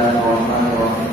الله الرحمن الرحيم.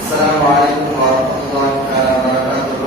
السلام عليكم ورحمة الله تعالى وبركاته.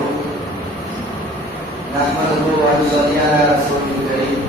نحمده ونصلي على رسوله الكريم.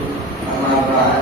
أما بعد،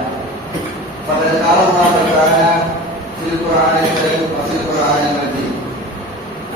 فقد قال الله تعالى في القرآن الكريم وفي القرآن المجيد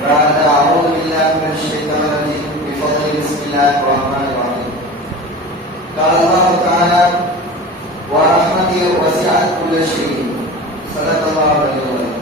بعد أعوذ بالله من الشيطان الرجيم بفضل بسم الله الرحمن الرحيم. قال الله تعالى: ورحمتي وسعت كل شيء. صدق الله عليه وسلم.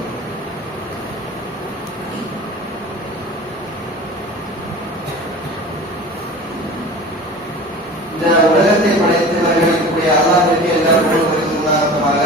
இந்த உலகத்தை படைத்து வருகிற அல்லாஹ்வுக்கு எல்லா புகழும் உண்டாகட்டுமாக.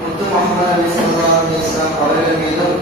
முத்து முஹம்மது நபி ஸல்லல்லாஹு அலைஹி வஸல்லம் அவர்கள் மீதும்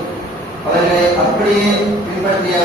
அவர்களை அப்படியே பின்பற்றிய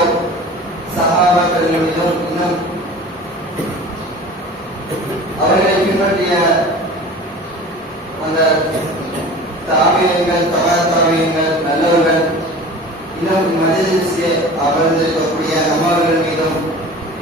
சஹாபாக்கள் மீதும் இன்னும் அவர்களை பின்பற்றிய அந்த தாபியங்கள், தாபியங்கள் நல்லவர்கள் இன்னும் மஜ்லிஸிலே அமர்ந்திருக்கக்கூடிய நம்மவர்கள் மீதும்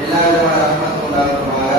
எல்லா விதமான ரஹ்மத்தும் உண்டாகட்டுமாக.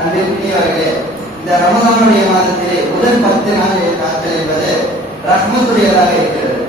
அன்பிற்குரியவர்களே, இந்த ரமலானுடைய மாதத்திலே முதல் 10 நாள் காத்தல் என்பது ரஹ்மத்துடையதாக இருக்கிறது.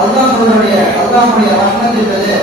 அல்லாஹ்வுடைய ரஹ்மத் என்பது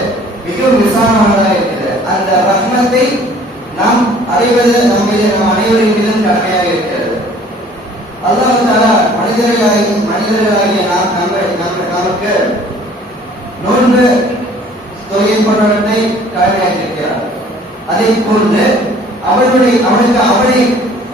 மிகவும் விசாலமானதாக இருக்கிறது. அந்த ரஹ்மத்தை நாம் அறிவது நம் அனைவரின் மீதும் கடமையாக இருக்கிறது. அல்லாஹ் தஆலா மனிதர்களாகிய நமக்கு நோன்பு தொகை போன்றவற்றை கடமையாக்கியிருக்கிறார். அதை போன்று அவனை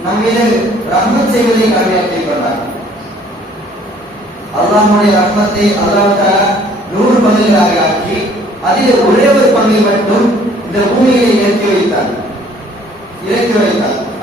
நம் மீது ரஹ்மத் செய்வதை கடமையாக்கியிருக்கிறார். அல்லாஹ்வுடைய ரஹ்மத்தை அல்லாஹ் தஆலா 100 பங்குகளாக ஆக்கி அதில் ஒரே ஒரு பங்கை மட்டும் இந்த பூமியை இறக்கி வைத்தார்.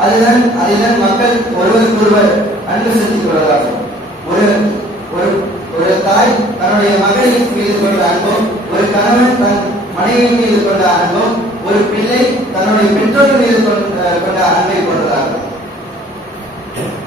அதுதான் மக்கள் ஒருவருக்கொருவர் அன்பு செலுத்திக் கொள்வதாகும். ஒரு தாய் தன்னுடைய மகளின் மீது கொண்ட அன்பும், ஒரு கணவன் தன் மனைவியின் மீது கொண்ட அன்பும், ஒரு பிள்ளை தன்னுடைய பெற்றோர் மீது கொண்ட அன்பை கொண்டதாகும்.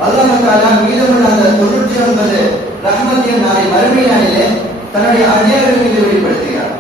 அல்லாஹ் தஆலா மீதமுள்ள அந்த 99 ரஹ்மத்தின் நாளை மறுமை நாளிலே தன்னுடைய அடியார்கள் மீது வெளிப்படுத்துகிறார்.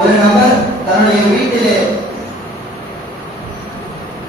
ஒரு நபர் தன்னுடைய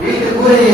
வீட்டு கூரையை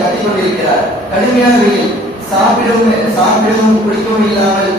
கட்டிக் கொண்டிருக்கிறார். கடுமையான வெயில், சாப்பிடவும் குடிக்கவும் இல்லாமல்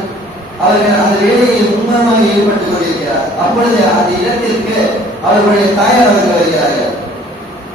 அவர்கள் அந்த வேலையில் மும்முரமாக ஈடுபட்டுக் கொண்டிருக்கிறார். அப்பொழுது அந்த இடத்திற்கு அவர்களுடைய தாயார் அவர்கள் வருகிறார்கள்.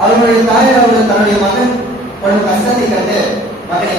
அவர்களுடைய தாயார் அவர்கள் தன்னுடைய மகன் படும் கஷ்டத்தை கண்டு, மகனை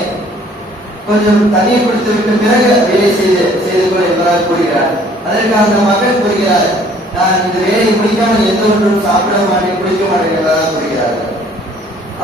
கொஞ்சம் தண்ணீர் கொடுத்து விட்டு பிறகு வேலை செய்து கொள் என்பதாக கூறுகிறார். அதற்கு அந்த மகன் கூறுகிறார், நான் இந்த வேலையை முடிக்காமல் எந்த ஒன்றும் சாப்பிட மாட்டேன், குடிக்க மாட்டேன் என்பதாக கூறுகிறார்கள்.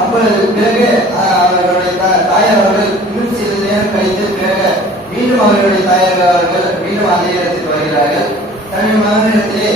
அப்பொழுது பிறகு அவர்களுடைய தாயார் அவர்கள் இன்னும் சிறிது நேரம் கழித்து பிறகு மீண்டும் அவர்களுடைய தாயார் அவர்கள் மீண்டும் அதே இடத்துக்கு வருகிறார்கள். தன்னுடைய மகனிடத்திலே,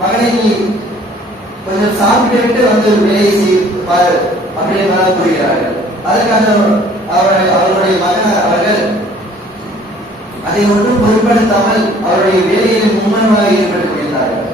மகனை நீ கொஞ்சம் சாப்பிட்டு விட்டு வந்து வேலையை செய்வார் அப்படி என்பதாக கூறுகிறார்கள். அதற்காக அவருடைய மகன் அவர்கள் அதை ஒன்றும் பொருட்படுத்தாமல் அவருடைய வேலையில் மும்முரமாக ஈடுபட்டுக் கொண்டிருந்தார்கள்.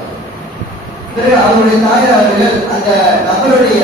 பிறகு அவருடைய தாயார் அவர்கள் அந்த நபருடைய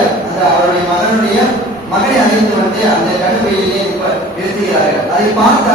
அவருடைய மகனை அழைத்து வந்து அந்த கடுமையிலே நிறுத்துகிறார்கள். அதை பார்த்து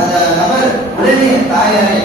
அந்த நபர் உடனே தாயாரை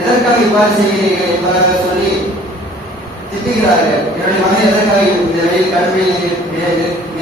எதற்காக இவ்வாறு செய்கிறீர்கள் என்பதாக சொல்லி திட்டுகிறார்கள். என்னுடைய மகன் எதற்காக இந்த வெயில் கடுமையில்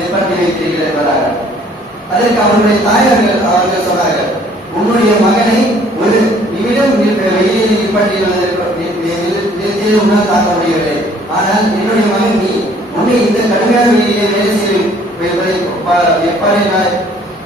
ஏற்படுத்தி வைக்கிறீர்கள் என்பதாக. அதற்கு அவருடைய தாயார்கள் அவர்கள் சொன்னார்கள், உன்னுடைய மகனை ஒரு நிமிடம் வெயிலில் நிறுத்தி உன்னால் தாக்க முடியவில்லை. ஆனால் என்னுடைய மகன் நீ உன்னை இந்த கடுமையான வெயிலே வேலை செய்வதை எப்பாடி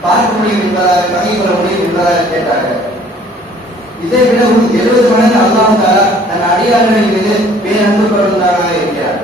பார்க்க முடியும் என்பதாக, கதை கொள்ள முடியும் என்பதாக கேட்டார்கள். இதை விட 70 மடங்கு அல்லாஹ் தஆலா தன் அடியார்களின் மீது பேரன்பு கொண்டவராக இருக்கிறார்.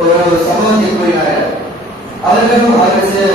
அவர்கள் ஒரு சம்பவத்தை கூறினார்கள். அவர்கள் சில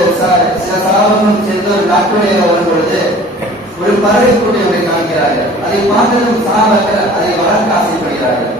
சகாபாக்களும் சேர்ந்து ஒரு நாட்டுடைய வரும் பொழுது ஒரு பறவை கூட்டை காண்கிறார்கள். அதை பார்த்ததும் சகாபாக்கள் அதை வளர்க்க ஆசைப்படுகிறார்கள்.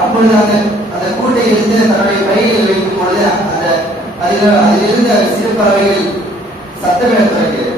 அப்பொழுது அந்த கூட்டை எடுத்து தன்னுடைய பையில் வைக்கும் பொழுது அதிலிருந்த சிறு பறவைகள் சத்தமிட தொடங்கியது.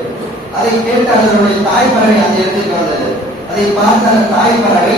அதை கேட்டு அதனுடைய தாய் பறவை அந்த இடத்திற்கு வந்தது. அதை பார்த்த அந்த தாய் பறவை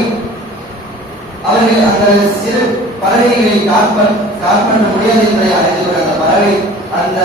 அவர்கள் அந்த சிறு பறவைகளை காப்பாற்ற முடியாது என்பதை அறிந்து கொண்ட அந்த பறவை அந்த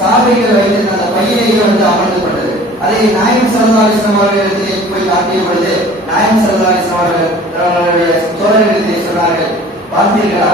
சாபைகள் வைத்திருந்த அந்த பையிலேயே வந்து அமர்ந்து கொண்டது. அதை நாயகம் ஸல்லல்லாஹு அலைஹி வஸல்லம் அவர்களிடத்திலே போய் காட்டிய பொழுது நாயகம் ஸல்லல்லாஹு அலைஹி வஸல்லம் அவர்கள் அவர்களுடைய தோழர்களிடத்திலே சொன்னார்கள், பார்த்தீர்களா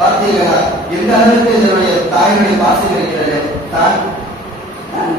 பார்த்தீர்களா எந்த அளவுக்கு இதனுடைய தாயினுடைய பாசம் இருக்கிறது. தான்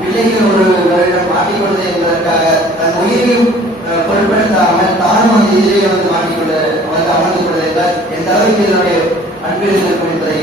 பிள்ளைகள் ஒரு வருடம் மாட்டிக்கொள்வது என்பதற்காக தன் உயிரையும் பொருட்படுத்தாமல் தானும் அந்த இதிலே வந்து மாட்டிக்கொள்ள வந்து அமர்ந்து கொள்வது என்றால் எந்த அளவுக்கு இதனுடைய அன்பில் இருக்கும் என்பதை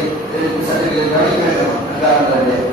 சற்று கவனிக்க வேண்டும் என்றார்கள்.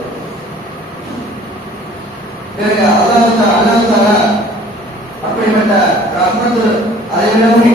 பிறகு அல்லாஹ் அப்படிப்பட்ட ரஹ்மத்து அதைவிடவும்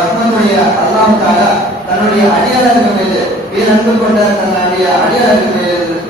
ரஹ்மத்துடைய அல்லாஹ் தஆலா தன்னுடைய அடியாளர்கள் மீது பேரன்பு கொண்ட தன்னுடைய அடியாளர்கள்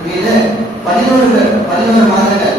மீது 11 மாதங்கள்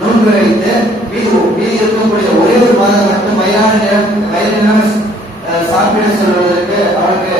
நோன்பு வைத்து மீதி இருக்கக்கூடிய ஒரே ஒரு மாதம் மட்டும் வயிறு நிறம் சாப்பிட சொல்வதற்கு அவருக்கு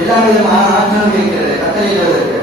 எல்லா விதமான ஆற்றலும் இருக்கிறது கட்டளையிடுவதற்கு.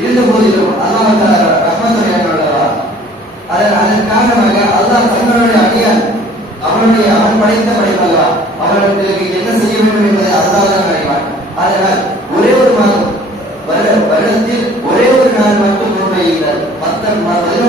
இருந்த போதிலும் அல்லாஹ் தஆலா ரஹ்மத்துடையவரா அதன் காரணமாக அல்லாஹ் தன்னுடைய அடியான் அவனுடைய அவன் படைத்த படைப்பல்லா அவர்களுக்கு என்ன செய்ய வேண்டும் என்பதை அல்லாஹ் தான் அறிவான். அதனால் ஒரே ஒரு மாதம் வருடத்தில் ஒரே ஒரு நாள் மட்டும் நோன்பை வையுங்கள். மற்ற 11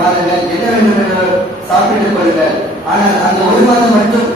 மாதங்கள் என்ன வேண்டும் என்று சாப்பிட்டுக் கொள்ளுங்கள். ஆனால் அந்த ஒரு மாதம் மட்டும்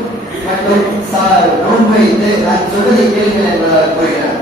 நோன்பு வைத்து நான் சொல்வதை கேளுங்கள் என்பதாக கூறுகிறார்.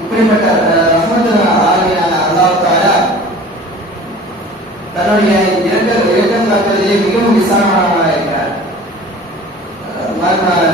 இப்படிப்பட்ட அல்லாஹ் தஆலா தன்னுடைய இரக்கம் காட்டுவதிலே மிகவும் விசாலமானவராக இருக்கிறார்.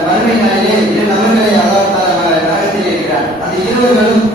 மறுமை நாளிலே 2 நபர்களை அல்லாஹ் தஆலா நரகத்தில் இருக்கிறார். அந்த இருவர்களும்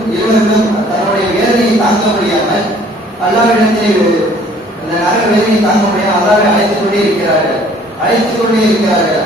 தன்னுடைய வேதனையை தாங்க முடியாமல் அல்லாஹ்விடத்திலே அந்த நரக வேதனையை தாங்க முடியாமல் அல்லாஹ்வை அழைத்துக் கொண்டே இருக்கிறார்கள்.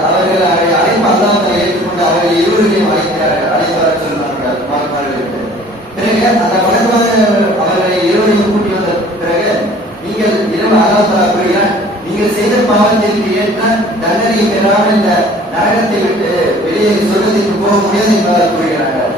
அவர்கள் அழைப்பு அல்லாஹ் ஏற்றுக்கொண்டு அவர்கள் இருவர்களையும் அழைப்பார் சொல்வார்கள். பிறகு அந்த பழக்கமாக அவர்களை இருவரையும் கூட்டி வந்த பிறகு நீங்கள் இரவு அல்லாஹ் தஆலா கூறுகிறார், நீங்கள் செய்த பாவத்திற்கு ஏற்ற தண்டனை பெறாமல் இந்த நரகத்தை விட்டு வெளியே சொர்க்கத்திற்கு போக முடியாது என்பதாக கூறுகிறார்.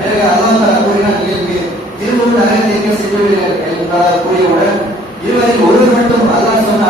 பிறகு அல்லாஹ் தஆலா கூறுகிறார், நீங்கள் திரும்பவும் நரகத்திற்கு செல்வீர்கள் என்பதாக கூறியவுடன் இருவரில் ஒருவர் மட்டும் அல்லாஹ் சொன்ன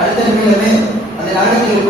அடுத்த நிமிடமே அந்த நரகத்திற்கு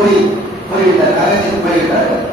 போய்விட்டார்கள்.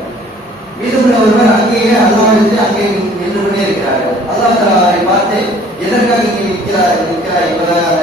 மீதமுள்ள ஒருவர் அங்கேயே அல்லாஹ்விடத்தில் அங்கே நின்று கொண்டே இருக்கிறார்கள். அல்லாஹ் தஆலா அவரை பார்த்து எதற்காக இங்கே நிற்கிறாய் என்பதாக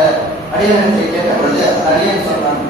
அடியானை கேட்ட பொழுது அடியான் சொன்னான்,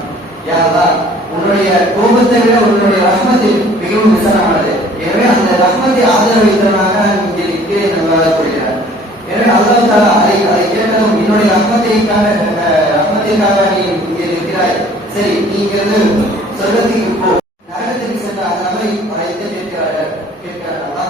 யா அல்லாஹ், உன்னுடைய கோபத்தை விட உன்னுடைய ரஹ்மத்து மிகவும் விசாலமானது. எனவே அந்த ரஹ்மத்தை ஆதரவைத்தவனாக நான் இங்கே நிற்கிறேன் என்பதாக கூறுகிறார். எனவே அல்லாஹ் தஆலா அதை கேட்டதும் என்னுடைய ரஹ்மத்திற்காக நீ இங்கே நிற்கிறாய், சரி நீ இங்கிருந்து சொர்க்கத்திற்கு போ. நரகத்திற்கு சென்ற அந்த நபரை அழைத்து கேட்கிறார்களா,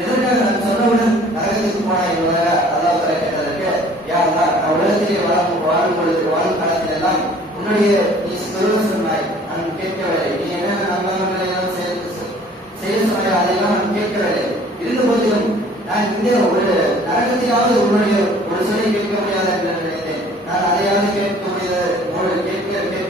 எதற்காக நான் சொன்னவுடன் நரகத்திற்கு போனாய் என்பதாக அல்லாஹ் தஆலா கேட்டதற்கு, யா அல்லாஹ், நான் உலகத்திலே வாழும் காலத்தில் எல்லாம் உன்னுடைய நீ சொல்ல சொன்னாய், நான் கேட்கவில்லை. நீ என்ன நம்பங்களை எல்லாம் செய்ய சொன்னாய், அதையெல்லாம் நான் கேட்கவில்லை. இருந்த போதிலும் நான் இந்த ஒரு நரகத்தையாவது உன்னுடைய ஒரு சொல்லை கேட்க முடியாது என்று நினைத்தேன். நான் அதையாவது கேட்க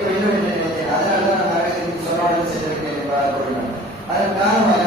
வேண்டும் என்று நினைத்தேன். அதனால்தான் நான் நரகத்திற்கு சொல்லாமல் சென்றிருக்கேன் என்பதாக கூறினார். அதன் காரணமாக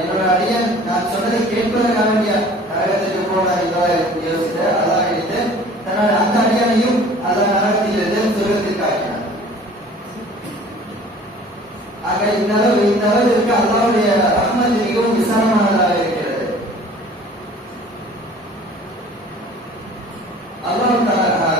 என்னோட அடியன் நான் சொன்னதை கேட்பதற்காக வேண்டிய நரகத்திற்கு போனார் என்பதாக யோசித்து அல்லாஹ் நினைத்து தன்னுடைய அந்த அடியானையும் அல்லாஹ் நரகத்திலிருந்து சொர்க்கத்திற்கு ஆக்கினார். ஆக இந்த அளவிற்கு அல்லாஹ்வுடைய ரஹ்மத் மிகவும் விசாலமானதாக இருக்கிறது. அல்லாஹ் தஆலா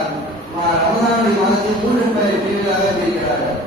ரமலானுடைய மாதத்தில் 3 பிரிவுகளாக பிரிக்கிறார்கள்.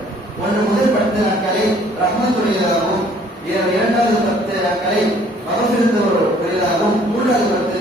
ஒன்று முதல் 10 நாட்களை ரஹ்மத்துடையதாகவும், இரண்டாவது 10 நாட்களை மகஃபிரத்து பெரியதாகவும், மூன்றாவது 10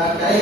நாட்களை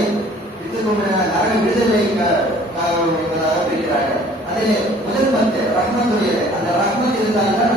நரக விடுதலை என்பதாக பிரிக்கிறார்கள். அதிலே முதல் 10 ரஹ்மத்துடையது. அந்த ரஹ்மத் இருந்தால்தான்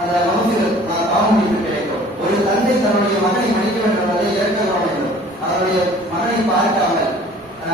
அந்த மகஃபிரத் பாவம் கிடைக்கும். ஒரு தந்தை தன்னுடைய மகனை மன்னிக்க வேண்டும் என்பதை ஏற்க வேண்டும். அவருடைய மகனை பார்க்காமல்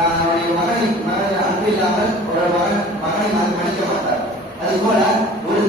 அவருடைய மகனை அன்பு இல்லாமல் ஒரு மகனை மன்னிக்க மாட்டார். அதுபோல ஒரு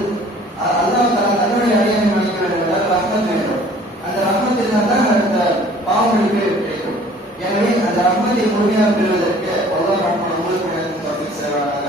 அல்லாஹ் தஆலா தன்னுடைய அடியானை மன்னிக்க வேண்டும் என்றால் ரஹ்மத் வேண்டும். அந்த ரஹ்மத் இருந்தால்தான் அந்த பாவ மன்னிப்பு கிடைக்கும். எனவே அந்த ரஹ்மத்தை முழுமையாக பெறுவதற்கு அல்லாஹ் ரஹ்மான் உங்களுக்கு தௌஃபீக் செய்வானாக.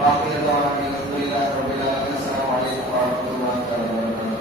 வாக்கியல்லாஹு அல்ஹம்துலில்லாஹி ரப்பில் ஆலமீன். அஸ்ஸலாமு அலைக்கும் வரஹ்மத்துல்லாஹி வபரகாத்துஹு.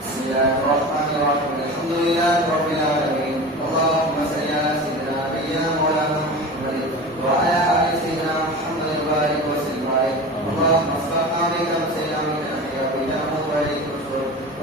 பிஸ்மில்லாஹிர் ரஹ்மானிர் ரஹீம். அல்ஹம்துலில்லாஹி ரப்பில் ஆலமீன். اللهم صل على سيدنا نبينا مولانا محمد وعلى ال سيدنا محمد وبارك وسلم عليه. اللهم صل عليك وسلم عليك يا رب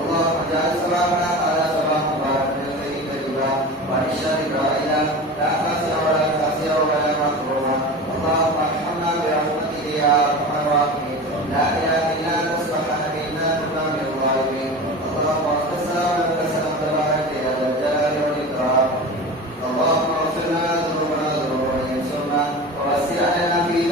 اللهم اجعل صلاتنا على صلاه مباركه وبشر إلى